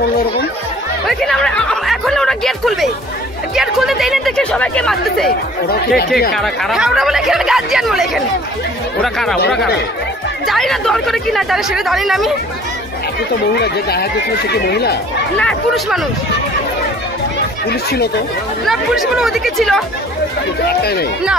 করলো এরকম? ওইখানে আমরা এখন ওরা গেট খুলবে, গেট খুলতে দেয়নি দেখে সবাইকে মারতেছে। ওরা বলে এখানে গার্জিয়ান বলে এখানে। ওরা কারা? জানি না দল করে কি না জানে সেটা জানি না আমি। আপনি তো মহিলা, যে গায়ে হাত দিয়েছিল সে কি মহিলা? না, পুরুষ মানুষ। পুলিশ ছিল তো? না, পুলিশ বলে ওদিকে ছিল না।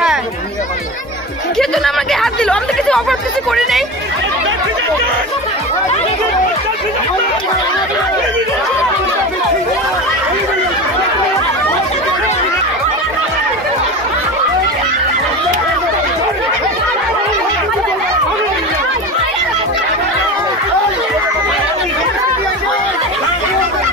হ্যাঁ, কে জন্য আমাকে হাত দিল? আমি তো কিছু অপরাধ কিছু করি নাই।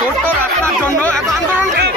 ছোট্ট রাস্তার জন্য এত আন্দোলন কেন?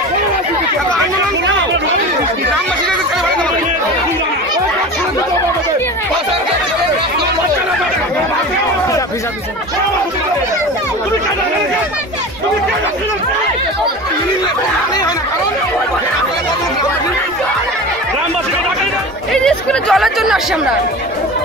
এই যে স্কুলে জলের জন্য আসছি আমরা।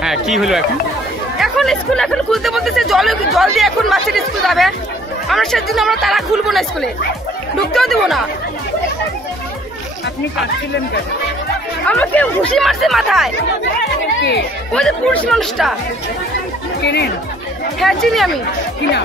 হ্যাঁ, কি হলো এখন? এখন স্কুল এখন খুলতে বলতেছে, জল দিয়ে এখন বাচ্চার স্কুল যাবে। আমরা সেজন্য আমরা তারা খুলবো না, স্কুলে ঢুকতেও দেবো না। আপনি কাটছিলেন কেন? আমরা কেউ ঘুষি মারছে মাথায়। ওই যে পুরুষ মানুষটা। চেনেন? হ্যাঁ, চিনি আমি। কি না?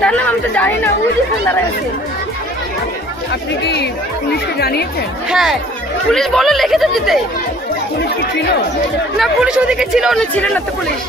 তার নাম আমি তো জানি না। ওই যে দাঁড়ায় আছে। আপনি কি পুলিশকে জানিয়েছেন? হ্যাঁ, পুলিশ বলো লিখেছে দিতে। পুলিশ কি ছিল? না, পুলিশ ওদিকে ছিল, উনি ছিলেন না তো পুলিশ।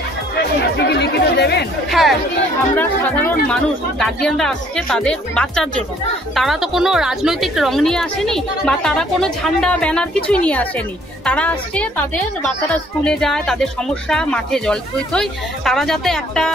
আপনি কি লিখিত দেবেন? হ্যাঁ। আমরা সাধারণ মানুষ, গার্জিয়ানরা আসছে তাদের বাচ্চার জন্য। তারা তো কোনো রাজনৈতিক রং নিয়ে আসেনি বা তারা কোনো ঝান্ডা ব্যানার কিছুই নিয়ে আসেনি। তারা আসছে তাদের বাচ্চারা স্কুলে যায়, তাদের সমস্যা, মাঠে জল থই থই, তারা যাতে একটা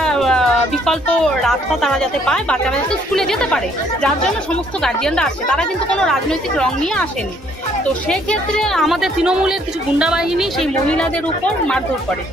বিকল্প রাস্তা তারা যাতে পায়, বাচ্চারা যাতে স্কুলে যেতে পারে, যার জন্য সমস্ত গার্জিয়ানরা আসছে। তারা কিন্তু কোনো রাজনৈতিক রং নিয়ে আসেনি। তো সেক্ষেত্রে আমাদের তৃণমূলের কিছু গুন্ডা বাহিনী সেই মহিলাদের উপর মারধর করে,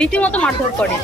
রীতিমতো মারধর করে।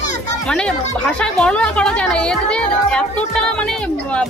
মানে ভাষায় বর্ণনা করা যায় না। এদের এতটা মানে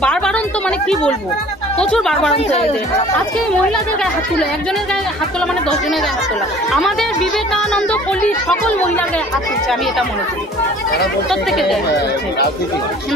বারবারন্ত, মানে কি বলবো, প্রচুর বারবারন্ত এদের। আজকে মহিলাদের গায়ে হাত তোলা, একজনের গায়ে হাত তোলা মানে 10 জনের গায়ে হাত তোলা। আমাদের বিবেকানন্দ পল্লী সকল মহিলার গায়ে হাত তুলছে, আমি এটা মনে করি। প্রত্যেকের গায়ে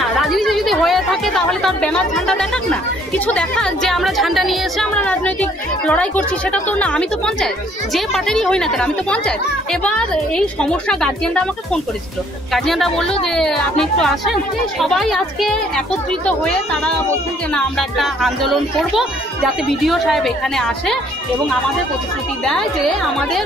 না, রাজনীতি যদি হয়ে থাকে তাহলে তার ব্যানার ঝান্ডা দেখাক না, কিছু দেখাক যে আমরা ঝান্ডা নিয়ে এসে আমরা রাজনৈতিক লড়াই করছি। সেটা তো না, আমি তো পঞ্চায়েত, যে পার্টিরই হই না কেন আমি তো পঞ্চায়েত। এবার এই সমস্যা গার্জিয়ানরা আমাকে ফোন করেছিল। গার্জিয়ানরা বললো যে আপনি একটু আসেন। সবাই আজকে একত্রিত হয়ে তারা বলছেন যে না, আমরা একটা আন্দোলন করব, যাতে বিডিও সাহেব এখানে আসে এবং আমাদের প্রতিশ্রুতি দেয় যে আমাদের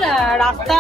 রাস্তা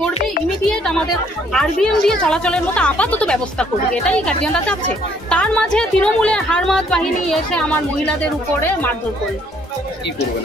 করবে, ইমিডিয়েট আমাদের আরবিএম দিয়ে চলাচলের মতো আপাতত ব্যবস্থা করবে। এটাই গার্জিয়ানরা চাচ্ছে। তার মাঝে তৃণমূলের হারমাত বাহিনী এসে আমার মহিলাদের উপরে মারধর করবে। কি করবেন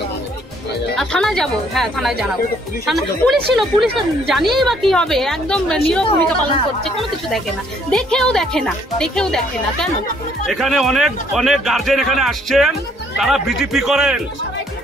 আর থানায় যাবো? হ্যাঁ, থানায় জানাবো। পুলিশ ছিল, পুলিশ জানিয়েই বা কি হবে? একদম নীরব ভূমিকা পালন করছে, কোনো কিছু দেখে না, দেখেও দেখে না। কেন? এখানে অনেক গার্জেন এখানে আসছেন, তারা বিজেপি করেন।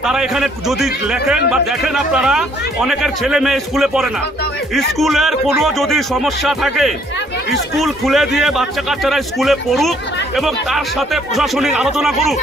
তারা এখানে যদি লেখেন বা দেখেন, আপনারা অনেকের ছেলে মেয়ে স্কুলে পড়ে না। স্কুলের কোনো যদি সমস্যা থাকে, স্কুল খুলে দিয়ে বাচ্চা কাচ্চারা স্কুলে পড়ুক এবং তার সাথে প্রশাসনিক আলোচনা করুক।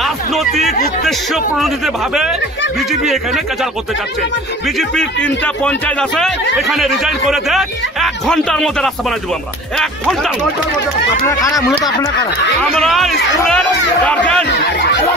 রাজনৈতিক উদ্দেশ্য প্রণোদিত ভাবে বিজেপি এখানে কেচাল করতে চাচ্ছে। বিজেপির 3টা পঞ্চায়েত আছে, এখানে রিজাইন করে দেখ, 1 ঘন্টার মধ্যে রাস্তা বানাই দেবো আমরা, 1 ঘন্টার মধ্যে।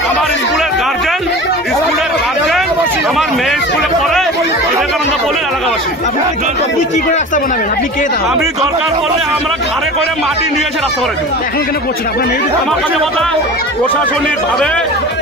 আমরা স্কুলের গার্জেন, আমার মেয়ে স্কুলে পড়ে, বিবেকানন্দ বলে এলাকাবাসী। আমি দরকার পড়লে আমরা ঘরে করে মাটি নিয়ে এসে রাস্তা করে দেবো। আমার কাছে কথা,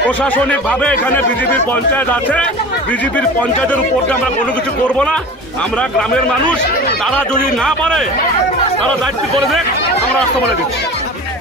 প্রশাসনিক ভাবে এখানে বিজেপির পঞ্চায়েত আছে, বিজেপির পঞ্চায়েতের উপর আমরা কোনো কিছু করবো না। আমরা গ্রামের মানুষ, তারা যদি না পারে তারা দায়িত্ব করে দেখ, আমরা রাস্তা বলে দিচ্ছি।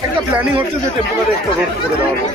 একটা প্ল্যানিং হচ্ছে যে টেম্পোরারি একটা রোড করে দেওয়া হবে।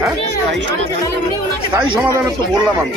হ্যাঁ, স্থায়ী সমাধানের তো বললাম আমি,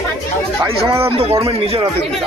স্থায়ী সমাধান তো গভর্নমেন্ট নিজের হাতে দিচ্ছে।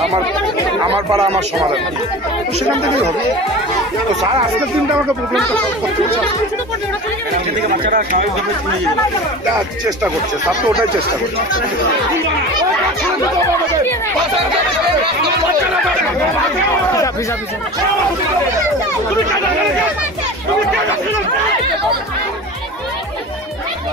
আমার পাড়া আমার সমাধান, তো সেখান থেকেই হবে। তো স্যার আজকের দিনটা আমাকে প্রবলেমটা সলভ করতে হচ্ছে। চেষ্টা করছে স্যার, তো ওটাই চেষ্টা করছে।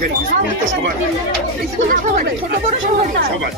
দেখেন স্কুল তো সবার সবার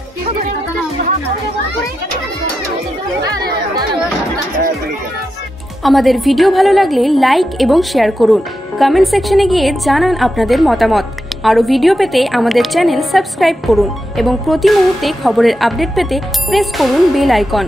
আমাদের ভিডিও ভালো লাগলে লাইক এবং শেয়ার করুন। কমেন্ট সেকশনে গিয়ে জানান আপনাদের মতামত। আরও ভিডিও পেতে আমাদের চ্যানেল সাবস্ক্রাইব করুন এবং প্রতি মুহূর্তে খবরের আপডেট পেতে প্রেস করুন বেল আইকন।